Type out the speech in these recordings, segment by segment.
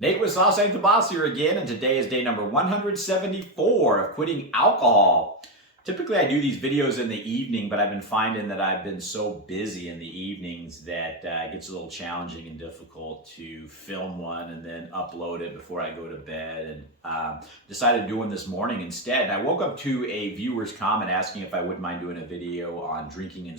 Nate with Socializing the Boss here again, and today is day number 174 of quitting alcohol. Typically, I do these videos in the evening, but I've been finding that I've been so busy in the evenings that it gets a little challenging and difficult to film one and then upload it before I go to bed. And decided to do one this morning instead. I woke up to a viewer's comment asking if I wouldn't mind doing a video on drinking in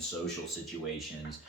social situations.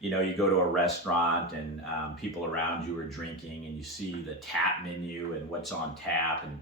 You know, you go to a restaurant and people around you are drinking, and you see the tap menu and what's on tap, and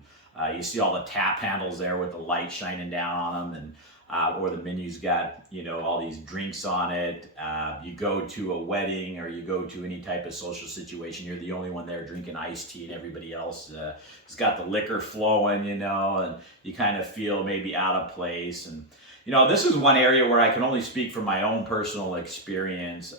you see all the tap handles there with the light shining down on them, and or the menu's got, you know, all these drinks on it. You go to a wedding or you go to any type of social situation, you're the only one there drinking iced tea, and everybody else has got the liquor flowing, you know, and you kind of feel maybe out of place. And you know, this is one area where I can only speak from my own personal experience.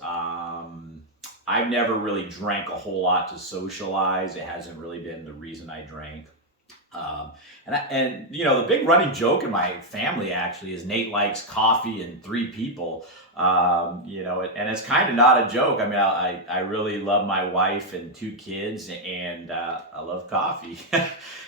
I've never really drank a whole lot to socialize. It hasn't really been the reason I drank. And you know, the big running joke in my family actually is Nate likes coffee and three people. You know, and it's kind of not a joke. I mean, I really love my wife and two kids, and I love coffee.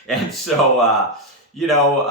And so, you know,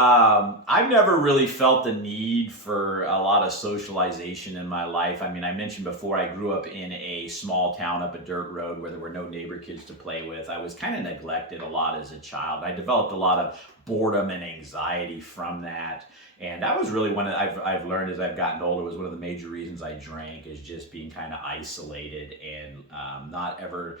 I've never really felt the need for a lot of socialization in my life. I mean, I mentioned before, I grew up in a small town up a dirt road where there were no neighbor kids to play with. I was kind of neglected a lot as a child. I developed a lot of boredom and anxiety from that. And that was really I've learned as I've gotten older, was one of the major reasons I drank, is just being kind of isolated and not ever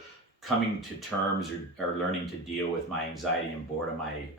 coming to terms or learning to deal with my anxiety and boredom I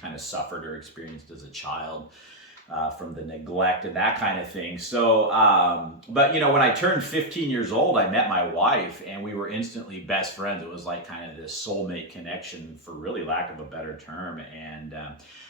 kind of suffered or experienced as a child from the neglect and that kind of thing. So, but you know, when I turned 15 years old, I met my wife, and we were instantly best friends. It was like kind of this soulmate connection, for really lack of a better term. And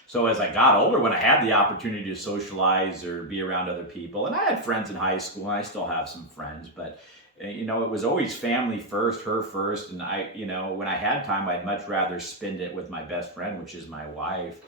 so as I got older, when I had the opportunity to socialize or be around other people, and I had friends in high school, and I still have some friends, but you know, it was always family first, her first. And I, you know, when I had time, I'd much rather spend it with my best friend, which is my wife,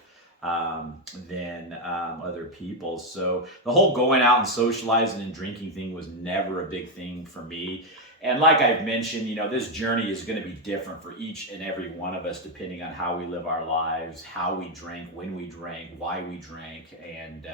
than other people. So the whole going out and socializing and drinking thing was never a big thing for me. And like I've mentioned, you know, this journey is going to be different for each and every one of us, depending on how we live our lives, how we drank, when we drank, why we drank. And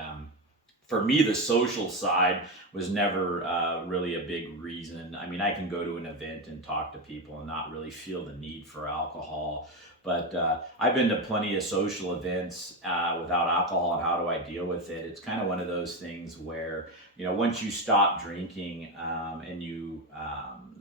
for me, the social side was never really a big reason. I mean, I can go to an event and talk to people and not really feel the need for alcohol. But I've been to plenty of social events without alcohol, and how do I deal with it? It's kind of one of those things where, you know, once you stop drinking and you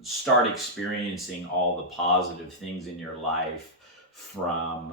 start experiencing all the positive things in your life from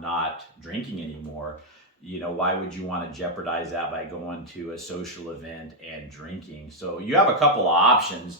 not drinking anymore, you know, why would you want to jeopardize that by going to a social event and drinking? So you have a couple of options.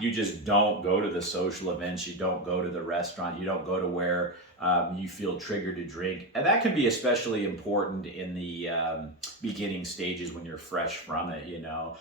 You just don't go to the social events. You don't go to the restaurant. You don't go to where you feel triggered to drink. And that can be especially important in the beginning stages when you're fresh from it, you know.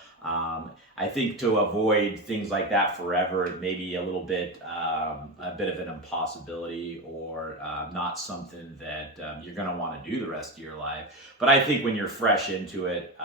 I think to avoid things like that forever, it may be a bit of an impossibility, or not something that you're going to want to do the rest of your life. But I think when you're fresh into it,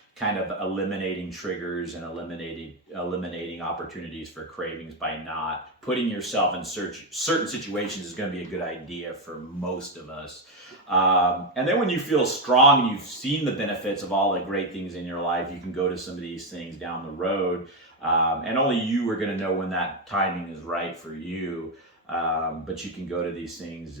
kind of eliminating triggers and eliminating opportunities for cravings by not putting yourself in certain situations is going to be a good idea for most of us. And then when you feel strong and you've seen the benefits of all the great things in your life, you can go to some of these things down the road. And only you are going to know when that timing is right for you. But you can go to these things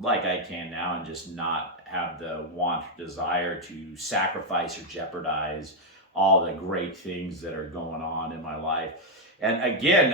like I can now, and just not have the want or desire to sacrifice or jeopardize all the great things that are going on in my life. And again,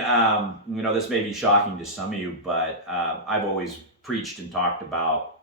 you know, this may be shocking to some of you, but I've always preached and talked about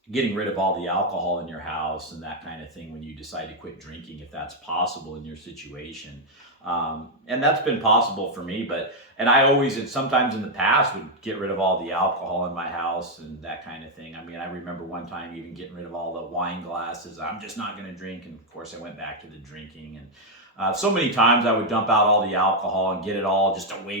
getting rid of all the alcohol in your house and that kind of thing when you decide to quit drinking, if that's possible in your situation. And that's been possible for me, and I always, and sometimes in the past, would get rid of all the alcohol in my house and that kind of thing. I mean, I remember one time even getting rid of all the wine glasses. I'm just not going to drink. And of course I went back to the drinking, and so many times I would dump out all the alcohol and get it all just away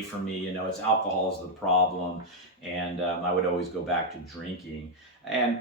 from me. You know, it's alcohol is the problem. And I would always go back to drinking. And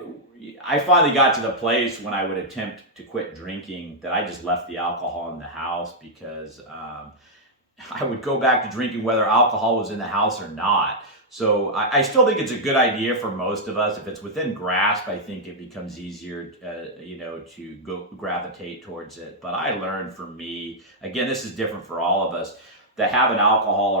I finally got to the place when I would attempt to quit drinking that I just left the alcohol in the house, because I would go back to drinking whether alcohol was in the house or not. So I still think it's a good idea for most of us. If it's within grasp, I think it becomes easier, to go gravitate towards it. But I learned for me, again, this is different for all of us, that having alcohol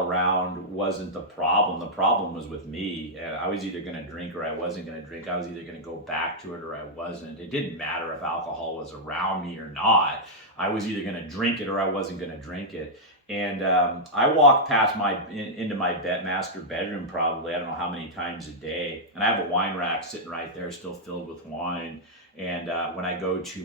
around wasn't the problem. The problem was with me. I was either going to drink or I wasn't going to drink. I was either going to go back to it or I wasn't. It didn't matter if alcohol was around me or not. I was either going to drink it or I wasn't going to drink it. And I walked past into my master bedroom probably, I don't know how many times a day. And I have a wine rack sitting right there still filled with wine. And when I go to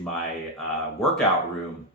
my workout room,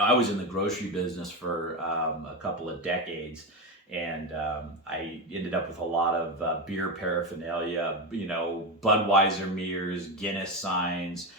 I was in the grocery business for a couple of decades, and I ended up with a lot of beer paraphernalia, Budweiser mirrors, Guinness signs,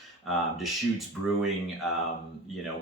Deschutes Brewing,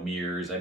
mirrors.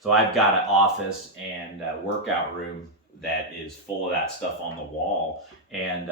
So I've got an office and a workout room that is full of that stuff on the wall. And,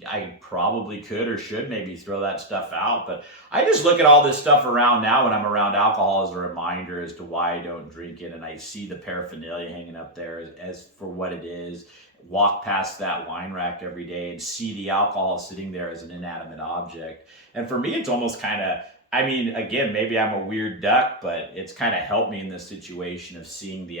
I probably could or should maybe throw that stuff out, but I just look at all this stuff around now when I'm around alcohol as a reminder as to why I don't drink it. And I see the paraphernalia hanging up there as for what it is. Walk past that wine rack every day and see the alcohol sitting there as an inanimate object. And for me, it's almost kind of, again, maybe I'm a weird duck, but it's kind of helped me in this situation of seeing the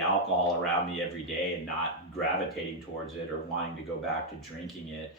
alcohol around me every day and not gravitating towards it or wanting to go back to drinking it.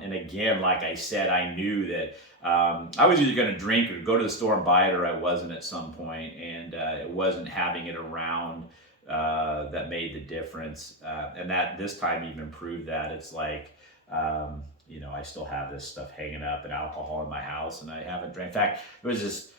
And again, like I said, I knew that I was either going to drink or go to the store and buy it, or I wasn't at some point, and it wasn't having it around that made the difference. And that this time even proved that. It's like, I still have this stuff hanging up and alcohol in my house, and I haven't drank. In fact, there was this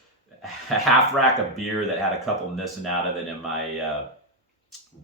half rack of beer that had a couple missing out of it in my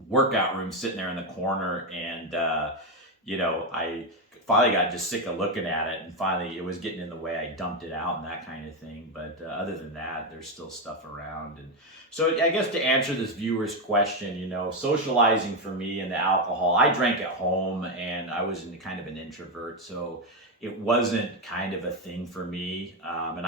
workout room sitting there in the corner, and I finally got just sick of looking at it, and finally it was getting in the way. I dumped it out and that kind of thing. But other than that, there's still stuff around. And so I guess to answer this viewer's question, socializing for me and the alcohol, I drank at home and I was kind of an introvert. So it wasn't kind of a thing for me. And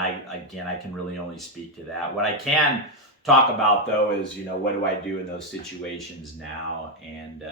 I can really only speak to that. What I can talk about though is, what do I do in those situations now? And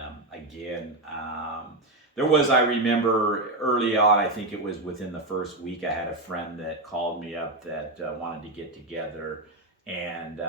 I remember early on, I think it was within the first week, I had a friend that called me up that wanted to get together. And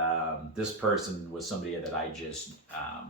this person was somebody that I just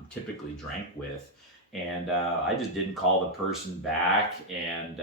typically drank with. And I just didn't call the person back, and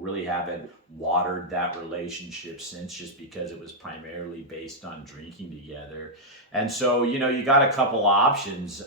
really haven't watered that relationship since, just because it was primarily based on drinking together. And so, you got a couple options.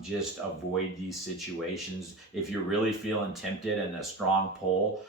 Just avoid these situations. If you're really feeling tempted and a strong pull,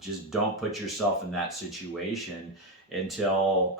just don't put yourself in that situation until,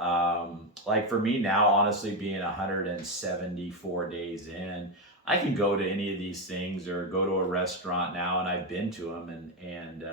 like for me now, honestly, being 174 days in, I can go to any of these things or go to a restaurant now, and I've been to them, and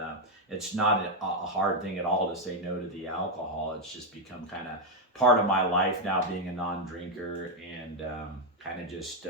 it's not a hard thing at all to say no to the alcohol. It's just become kind of part of my life now, being a non-drinker, and kind of just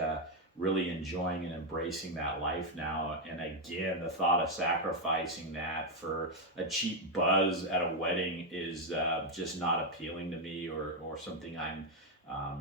really enjoying and embracing that life now. And again, the thought of sacrificing that for a cheap buzz at a wedding is just not appealing to me, or something I'm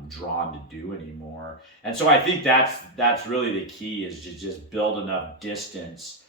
drawn to do anymore. And so I think that's really the key, is to just build enough distance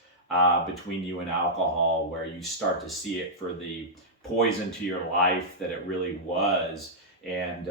between you and alcohol, where you start to see it for the poison to your life that it really was. And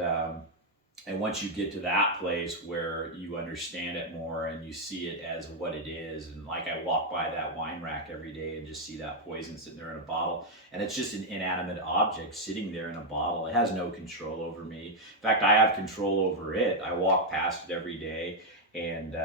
once you get to that place where you understand it more and you see it as what it is, and like I walk by that wine rack every day and just see that poison sitting there in a bottle, and it's just an inanimate object sitting there in a bottle. It has no control over me. In fact, I have control over it. I walk past it every day and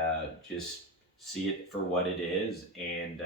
just see it for what it is. And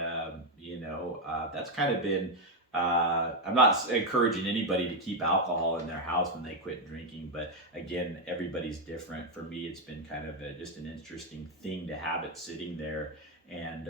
that's kind of been I'm not encouraging anybody to keep alcohol in their house when they quit drinking, but again, everybody's different. For me, it's been kind of just an interesting thing to have it sitting there, and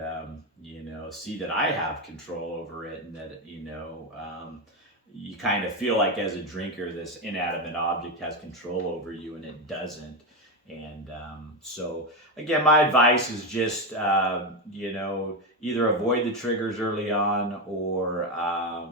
see that I have control over it, and that you kind of feel like as a drinker, this inanimate object has control over you, and it doesn't. And so again, my advice is just either avoid the triggers early on, or I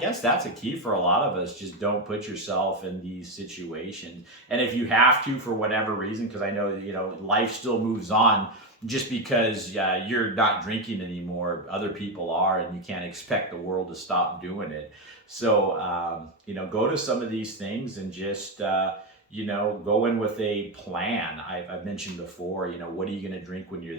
guess that's a key for a lot of us. Just don't put yourself in these situations. And if you have to, for whatever reason, because I know life still moves on, just because you're not drinking anymore, other people are, and you can't expect the world to stop doing it. So, go to some of these things and just, go in with a plan. I've mentioned before, what are you going to drink when you're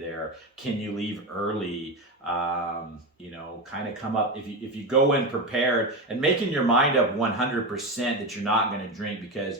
there? Can you leave early? Kind of come up, if you go in prepared and making your mind up 100% that you're not going to drink, because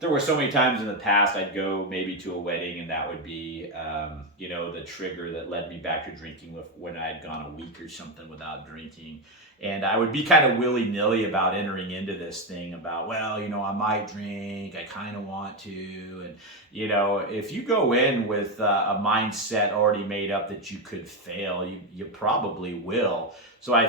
there were so many times in the past I'd go maybe to a wedding, and that would be, the trigger that led me back to drinking when I'd gone a week or something without drinking. And I would be kind of willy-nilly about entering into this thing about, well, I might drink, I kind of want to. And, if you go in with a mindset already made up that you could fail, you probably will. So I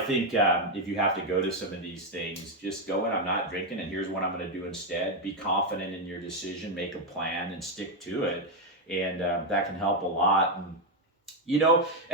think if you have to go to some of these things, just go in, I'm not drinking, and here's what I'm going to do instead. Be confident in your decision, make a plan, and stick to it. And that can help a lot. And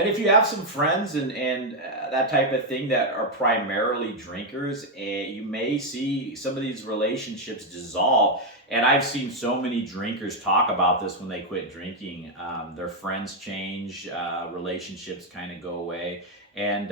if you have some friends and that type of thing that are primarily drinkers, you may see some of these relationships dissolve. And I've seen so many drinkers talk about this when they quit drinking. Their friends change, relationships kind of go away. And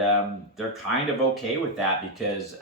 they're kind of okay with that, because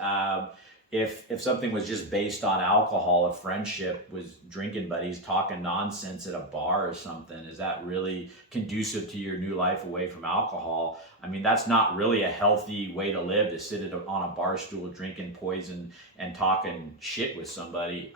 if something was just based on alcohol, a friendship was drinking buddies talking nonsense at a bar or something, is that really conducive to your new life away from alcohol? I mean, that's not really a healthy way to live, to sit on a bar stool drinking poison and talking shit with somebody.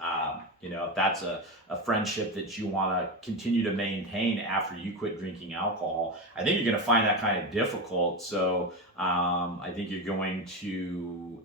If that's a friendship that you want to continue to maintain after you quit drinking alcohol, I think you're going to find that kind of difficult. So I think you're going to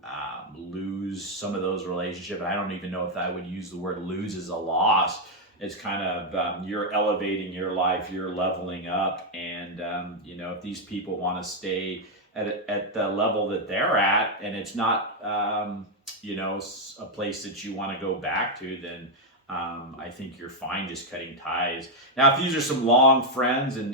lose some of those relationships. And I don't even know if I would use the word lose as a loss. It's kind of you're elevating your life, you're leveling up, and if these people want to stay at the level that they're at, and it's not a place that you want to go back to, then I think you're fine just cutting ties. Now, if these are some long friends and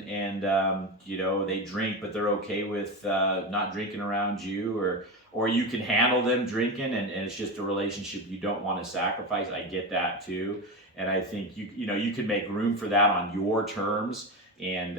they drink, but they're okay with not drinking around you, or you can handle them drinking, and it's just a relationship you don't want to sacrifice, I get that too. And I think you can make room for that on your terms, and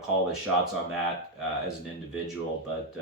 call the shots on that as an individual. But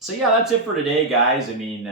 so yeah, that's it for today, guys. I mean,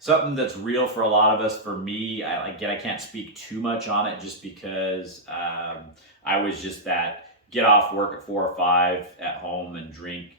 something that's real for a lot of us. For me, I can't speak too much on it, just because I was just that get off work at 4 or 5 at home and drink,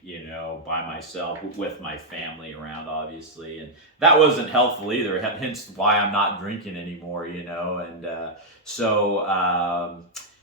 by myself with my family around, obviously. And that wasn't helpful either, hence why I'm not drinking anymore, And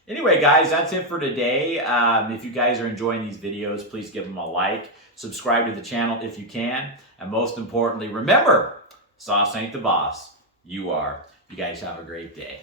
anyway, guys, that's it for today. If you guys are enjoying these videos, please give them a like, subscribe to the channel if you can. And most importantly, remember, sauce ain't the boss. You are. You guys have a great day.